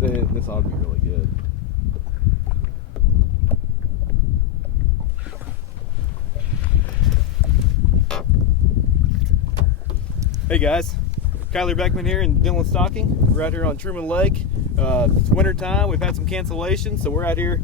This ought to be really good. Hey guys, Kyler Beckmann here in Dillon Stocking. We're out here on Truman Lake. It's winter time. We've had some cancellations, so we're out here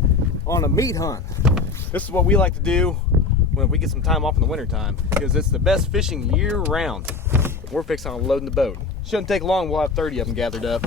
on a meat hunt. This is what we like to do when we get some time off in the winter time, because it's the best fishing year round. We're fixing on loading the boat. Shouldn't take long. We'll have 30 of them gathered up.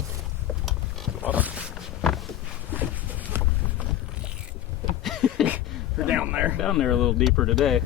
They're down there. Down there a little deeper today.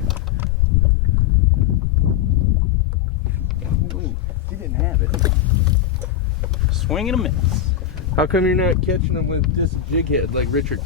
Ooh, he didn't have it. Swing and a miss. How come you're not catching them with just a jig head like Richard?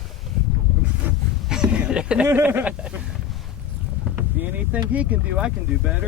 Anything he can do, I can do better.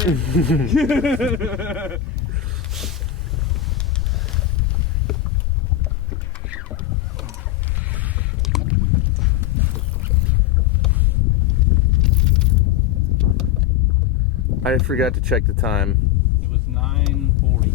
I forgot to check the time. It was 9:40.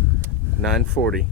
9:40.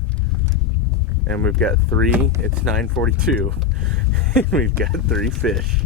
And we've got 3. It's 9:42. And we've got 3 fish.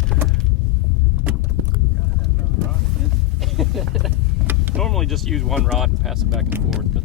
Normally just use one rod and pass it back and forth, but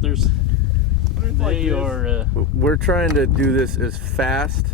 We're trying to do this as fast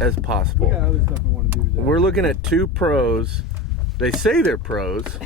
as possible. We got other stuff we want to do today. We're looking at 2 pros. They say they're pros.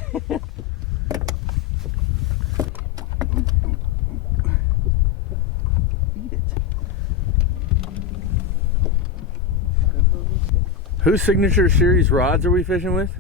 Whose Signature Series rods are we fishing with?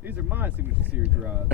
These are my Signature Series rods.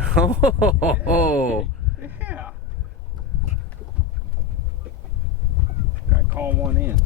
Oh. Yeah. Gotta call one in.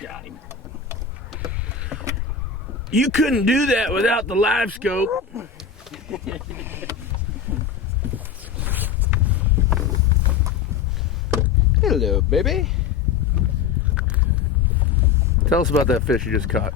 got him. You couldn't do that without the live scope. Hello, baby. Tell us about that fish you just caught.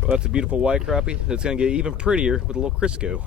Well, that's a beautiful white crappie. That's gonna get even prettier with a little Crisco.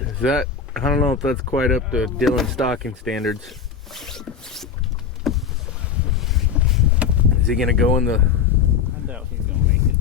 Is that, I don't know if that's quite up to Dillon Stocking standards. Is he gonna go in the... I doubt he's gonna make it.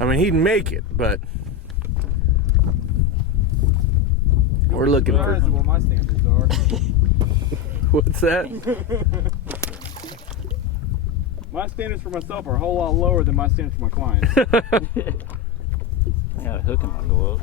I mean, he'd make it, but we're looking for... What my standards are. What's that? My standards for myself are a whole lot lower than my standards for my clients. I got a hook in my glove.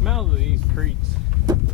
Mouths of these creeks,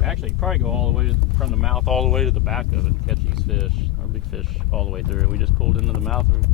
actually you probably go all the way from the mouth all the way to the back of it and catch these fish, or big fish all the way through. We just pulled into the mouth of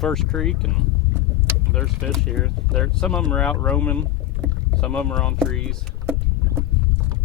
First Creek and there's fish here. Some of them are out roaming, some of them are on trees.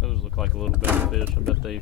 Those look like a little bit of fish. I bet they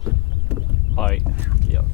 bite. Yep,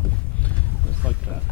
just like that.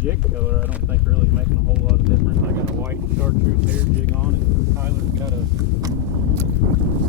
Jig color I don't think really making a whole lot of difference. I got a white chartreuse hair jig on and Tyler's got just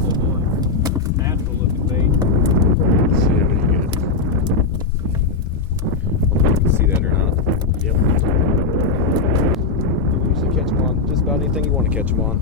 a more natural looking bait. Let's see how he gets. You can see that or not. Yep. You can usually catch them on just about anything you want to catch them on.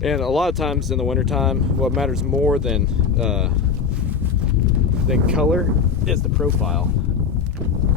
And a lot of times in the wintertime, what matters more than color is the profile.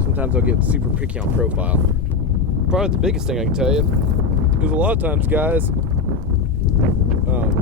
Sometimes I'll get super picky on profile. Probably the biggest thing I can tell you is a lot of times guys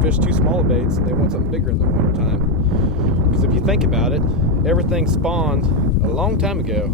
fish too small of baits and they want something bigger in the wintertime. Because if you think about it, everything spawned a long time ago.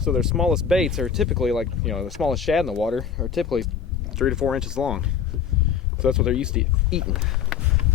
So their smallest baits are typically like, the smallest shad in the water are typically 3 to 4 inches long. So that's what they're used to eating.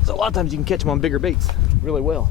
So a lot of times you can catch them on bigger baits really well.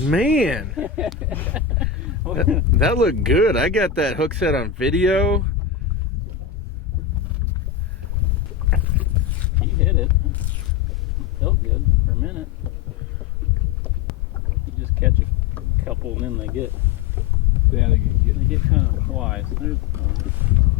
Man, that looked good. I got that hook set on video. He hit it. Felt good for a minute. You just catch a couple and then they get Yeah, they kind of wise.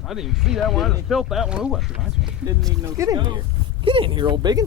I didn't even see that one. I just felt that one. Ooh, that's nice. Didn't need no Get in scope. here. Get in here, old biggin.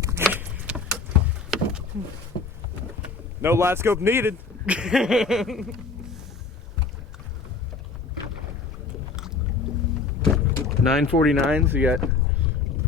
No light scope needed. 9:49, so you got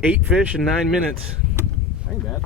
8 fish in 9 minutes. Ain't bad.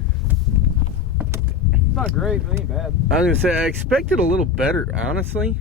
It's not great, but it ain't bad. I was gonna say I expected a little better, honestly.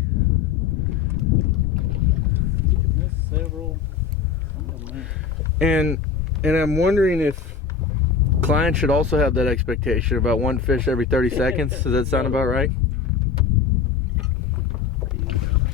Missed several. And I'm wondering if clients should also have that expectation about one fish every 30 seconds. Does that sound about right?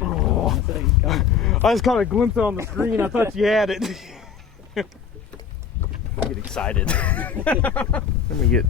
Oh, I just caught a glimpse on the screen. I thought you had it. I get excited. Let me get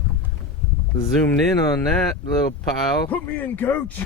zoomed in on that little pile. Put me in, coach.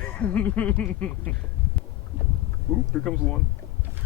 Ooh, here comes one.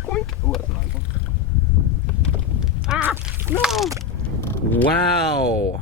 Boink. Oh, that's a nice one. Ah, no. Wow.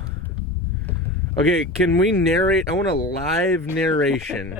Okay, can we narrate? I want a live narration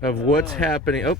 of what's happening. Oh,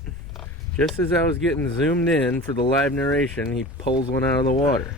just as I was getting zoomed in for the live narration, he pulls one out of the water.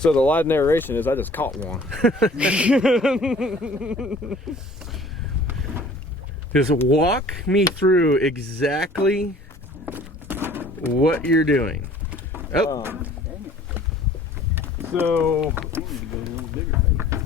So the live narration is I just caught one. Just walk me through exactly what you're doing. Oh, So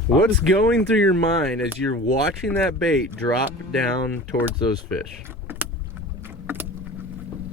what's going through your mind as you're watching that bait drop down towards those fish?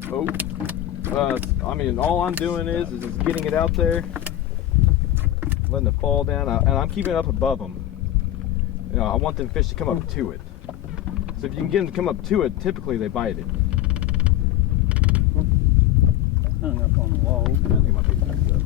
I mean, all I'm doing is just getting it out there, letting it fall down, and I'm keeping it up above them. You know, I want them fish to come up to it. So if you can get them to come up to it, typically they bite it. Hung up on the wall. I think my bait's backed up.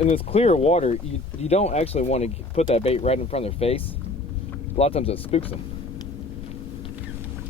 In this clear water, you don't actually want to put that bait right in front of their face. A lot of times it spooks them.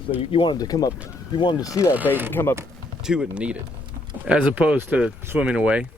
So you want them to come up, you want them to see that bait and come up to it and eat it. As opposed to swimming away.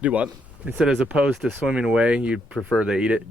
Do what? Instead, as opposed to swimming away, you'd prefer they eat it.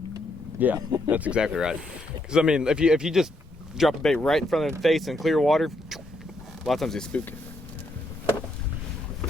Yeah, that's exactly right. Because I mean, if you just drop a bait right in front of their face in clear water, a lot of times they spook.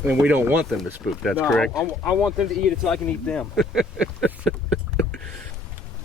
And we don't want them to spook, that's correct. I want them to eat it so I can eat them.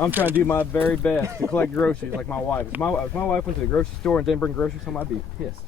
I'm trying to do my very best to collect groceries like my wife. If my wife went to the grocery store and didn't bring groceries home, I'd be pissed.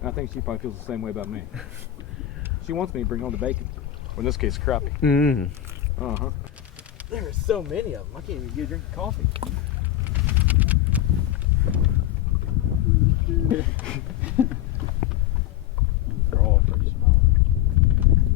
And I think she probably feels the same way about me. She wants me to bring home the bacon. Or in this case, crappie. Mm. Uh-huh. There are so many of them. I can't even get a drink of coffee. They're all pretty small.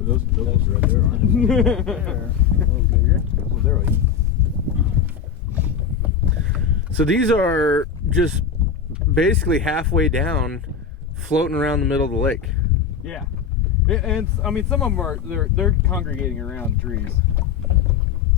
Those right there aren't. They're a little bigger. Those ones there will eat. So these are just basically halfway down, floating around the middle of the lake. Yeah. And I mean, some of them are, they're congregating around trees.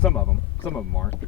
Some of them aren't.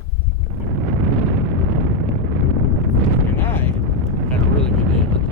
And I had a really good day of it.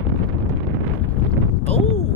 Oh!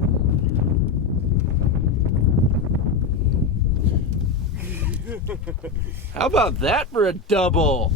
How about that for a double?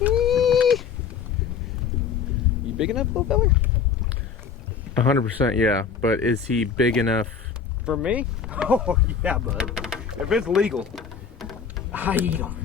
You big enough, little fella? 100%, yeah. But is he big enough? For me? Oh, yeah, bud. If it's legal, I eat them.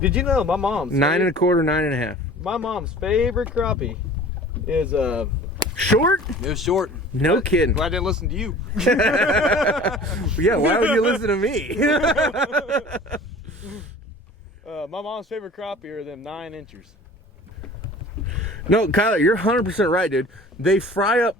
Did you know my mom's 9 1/4, 9 1/2. my mom's favorite crappie is Short? it was short. No kidding. Glad I didn't listen to you. Yeah, why would you listen to me? My mom's favorite crappie are them 9 inchers. No, Kyler, you're 100% right, dude. They fry up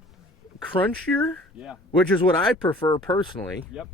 crunchier, Yeah. which is what I prefer personally. Yep.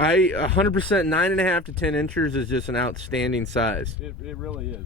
I 100% 9 1/2 to 10 inches is just an outstanding size. It really is.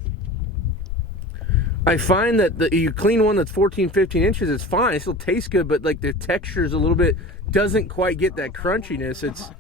I find that you clean one that's 14, 15 inches, it's fine. It still tastes good, but like the texture is a little bit, doesn't quite get that crunchiness. It's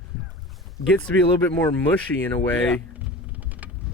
gets to be a little bit more mushy in a way.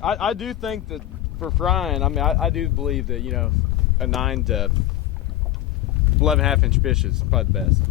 Yeah. I do think that for frying, I mean, I do believe that, you know, a 9 to 11.5 inch fish is probably the best.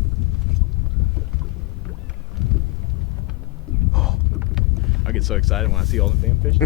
get so excited when I see all the damn fish.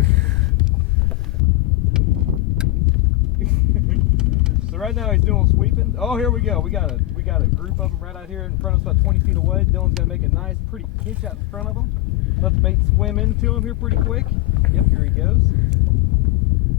So right now he's doing a little sweeping. Oh, here we go. We got a group of them right out here in front of us, about 20 feet away. Dylan's gonna make a nice, pretty hitch out in front of them. Let the bait swim into him here pretty quick. Yep, here he goes.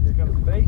Here comes the bait.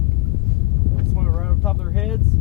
Swimming right over top of their heads.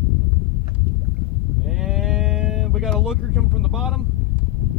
And we got a looker coming from the bottom.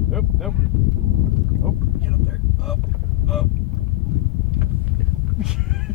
Nope, nope. Oh, get up there. Up, up.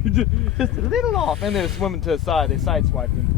Just a little off. And then swimming to the side. They sideswiped him.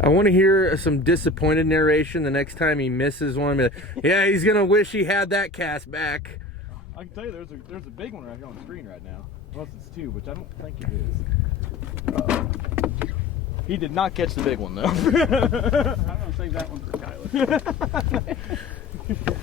I want to hear some disappointed narration the next time he misses one. But, yeah, he's going to wish he had that cast back. I can tell you there's a big one right here on the screen right now. Unless it's two, which I don't think it is. He did not catch the big one, though. I'm going to save that one for Kyler.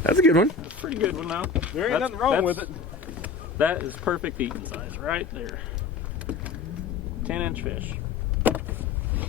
That's a good one. That's a pretty good one now. There ain't nothing wrong with it. That is perfect eating size right there. 10-inch fish.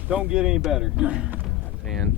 Don't get any better. Man.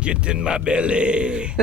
Get in my belly.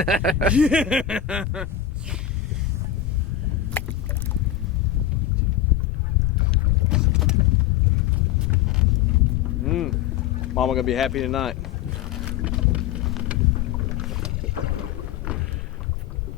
Mama gonna be happy tonight.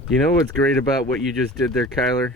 You know what's great about what you just did there, Kyler?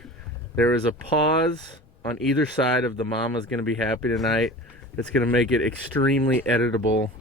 There was a pause on either side of the mama's gonna be happy tonight. It's gonna make it extremely editable,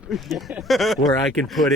where I can put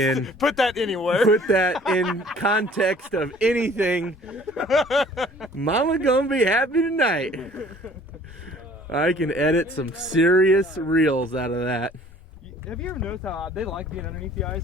that anywhere. Put that in context of anything. Mama gonna be happy tonight. I can edit some serious reels out of that. Have you ever noticed how they like being underneath the ice?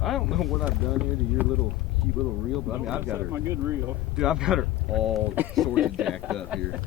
I don't know what I've done here to your little cute little reel, but I mean, I've got her. My good reel. Dude, I've got her all sorts of jacked up here.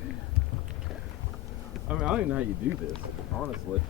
I mean, I don't even know how you do this, honestly.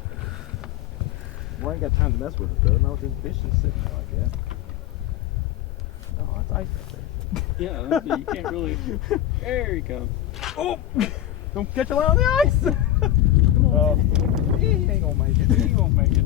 Well, I ain't got time to mess with it, though. No, the fish is sitting there like that. Oh, that's ice right there. Yeah, you can't really. There he comes. Oh! Don't catch a line on the ice! Come on. He ain't gonna make it. He ain't gonna make it.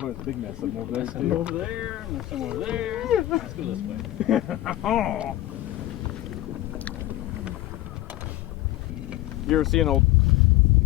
Oh, it's a big mess up over there. Some over there, and some over there. Let's go this way. Oh. You ever see an old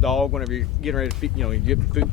dog whenever you're getting ready to feed, you know, you get food,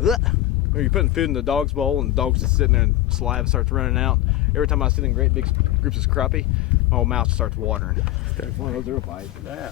or you're putting food in the dog's bowl and the dog's just sitting there and saliva starts running out? Every time I see them great big groups of crappie, my whole mouth starts watering. It's one of those zero bites. Yeah.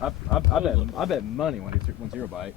I bet money when zero bite.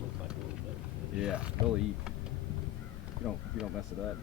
Looks like a little bit. Yeah, they'll eat. You don't mess it up.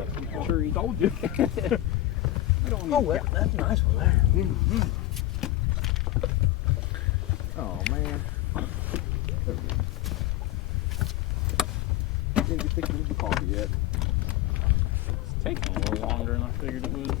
I'm sure he told you. Oh, that's a nice one there. Mm-hmm. Oh man. Didn't get thick with the coffee yet. It's taking a little longer than I figured it would.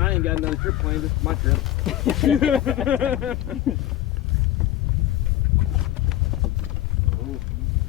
I ain't got another trip planned. This is my trip. Oh,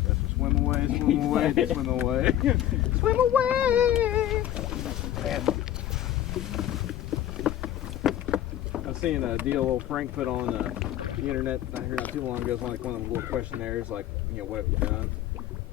that's a swim away, swim away, swim away. Swim away! I've seen a deal old Frank put on the internet not too long ago. It's like one of them little questionnaires, like, you know, what have you done?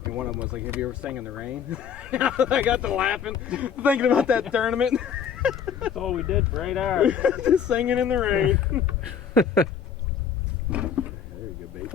And one of them was like, have you ever sang in the rain? I got to laughing, thinking about that tournament. That's all we did for 8 hours. Just singing in the rain. There you go, baby.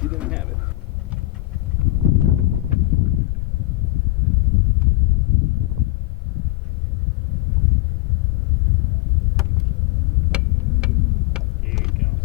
She didn't have it. Here he comes.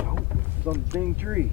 Oh, it's on the dang tree.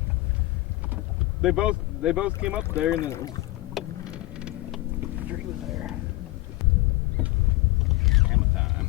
They both came up there and then the tree was there. Hammer time.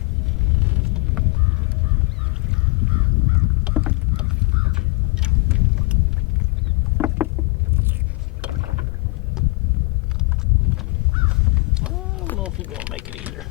I don't know if he's gonna make it either.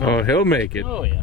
Oh, he'll make it. Oh yeah.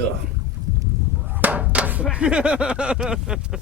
Ugh.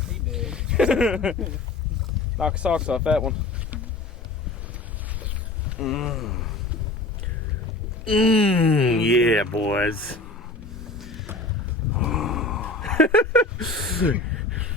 He did. Knock socks off that one. Yeah, boys.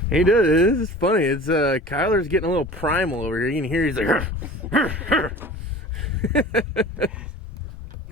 He does. This is funny. It's Kyler's getting a little primal over here. You can hear he's like.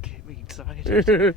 Can't be excited.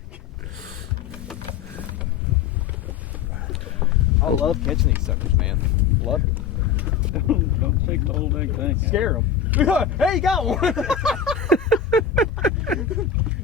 I love catching these suckers, man. Love it. Don't take the whole dang thing. Scare them. Hey, you got one.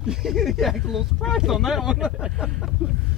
You act a little surprised on that one.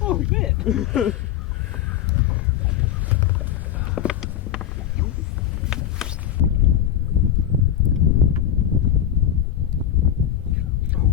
Oh shit.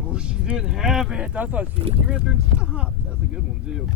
Oh, she didn't have it. I thought she ran through and stopped. That's a good one, too.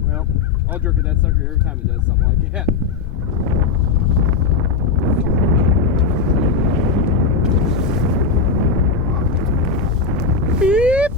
Well, I'll jerk at that sucker every time it does something like that. Beep.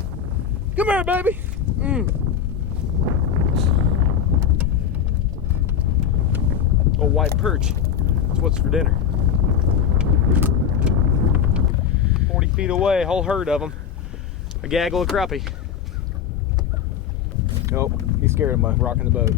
Come here, baby. Oh, white perch. That's what's for dinner. 40 feet away, whole herd of them. A gaggle of crappie. Nope, he's scared of my rocking the boat.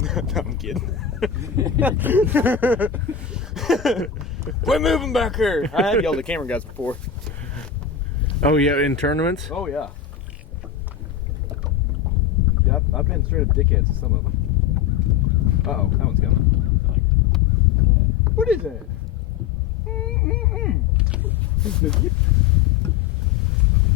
No, I'm kidding. Quit moving back here. I have yelled at camera guys before. Oh yeah, in tournaments. Oh yeah. Yeah, I've been straight up dickheads to some of them. Uh-oh, that one's coming. What is that?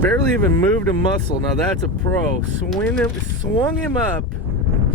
Barely even moved a muscle. Now that's a pro. Swung him up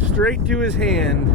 straight to his hand.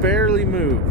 Barely moved.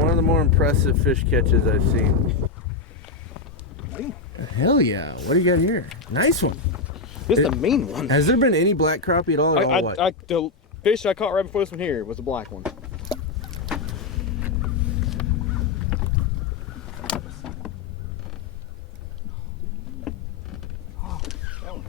One of the more impressive fish catches I've seen. Hell yeah. What do you got here? Nice one. This is a mean one. Has there been any black crappie at all? The fish I caught right before this one here was a black one.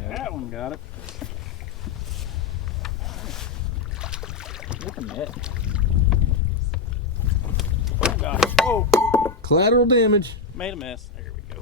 That one got it. Look at that. Oh gosh. Oh. Collateral damage. Made a mess. There we go.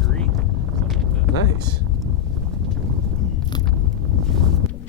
Agree. Something like that. Nice.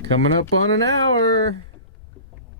Coming up on an hour.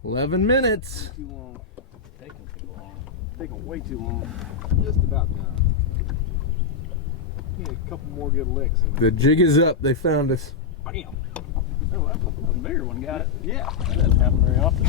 11 minutes. Too long. Taking too long. Taking way too long. Just about done. Need a couple more good licks. The jig is up. They found us. Bam. Oh, that was a bigger one got it. Yeah. That doesn't happen very often.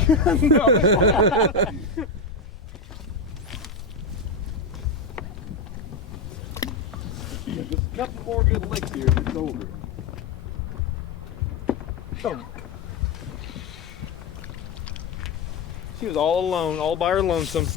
Just a couple more good licks here and it's over. Oh. She was all alone, all by her lonesome.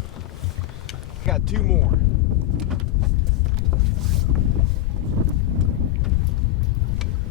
Got two more.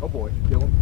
Oh boy, kill him.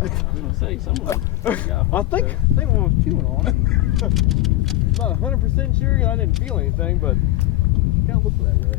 I was gonna say someone. Yeah. I think one was chewing on it. Not 100% sure. I didn't feel anything, but it kind of looked that way.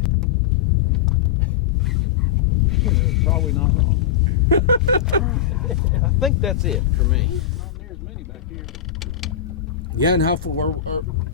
Probably not wrong. I think that's it for me. Not near as many back here. Yeah, and how far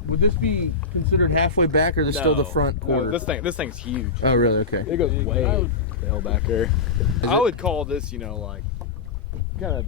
would this be considered halfway back, or is this still the front quarter? No, this thing's huge. Oh, really? Okay. It goes Big way road. the hell back there. I would call this, like, kind of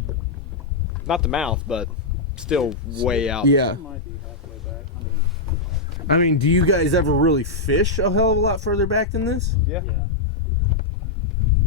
not the mouth, but still way out. Yeah. It might be halfway back. I mean, do you guys ever really fish a hell of a lot further back than this? Yeah. Yeah.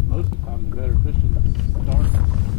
Most of the time, the better fishing starts.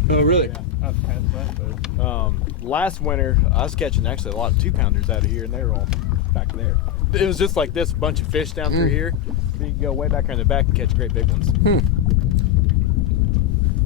Oh, really? Yeah, I've had that boat. Last winter, I was catching actually a lot of 2-pounders out of here, and they were all back there. It was just like this, a bunch of fish down through here. Then you can go way back in the back and catch great big ones.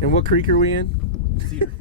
And what creek are we in? Cedar.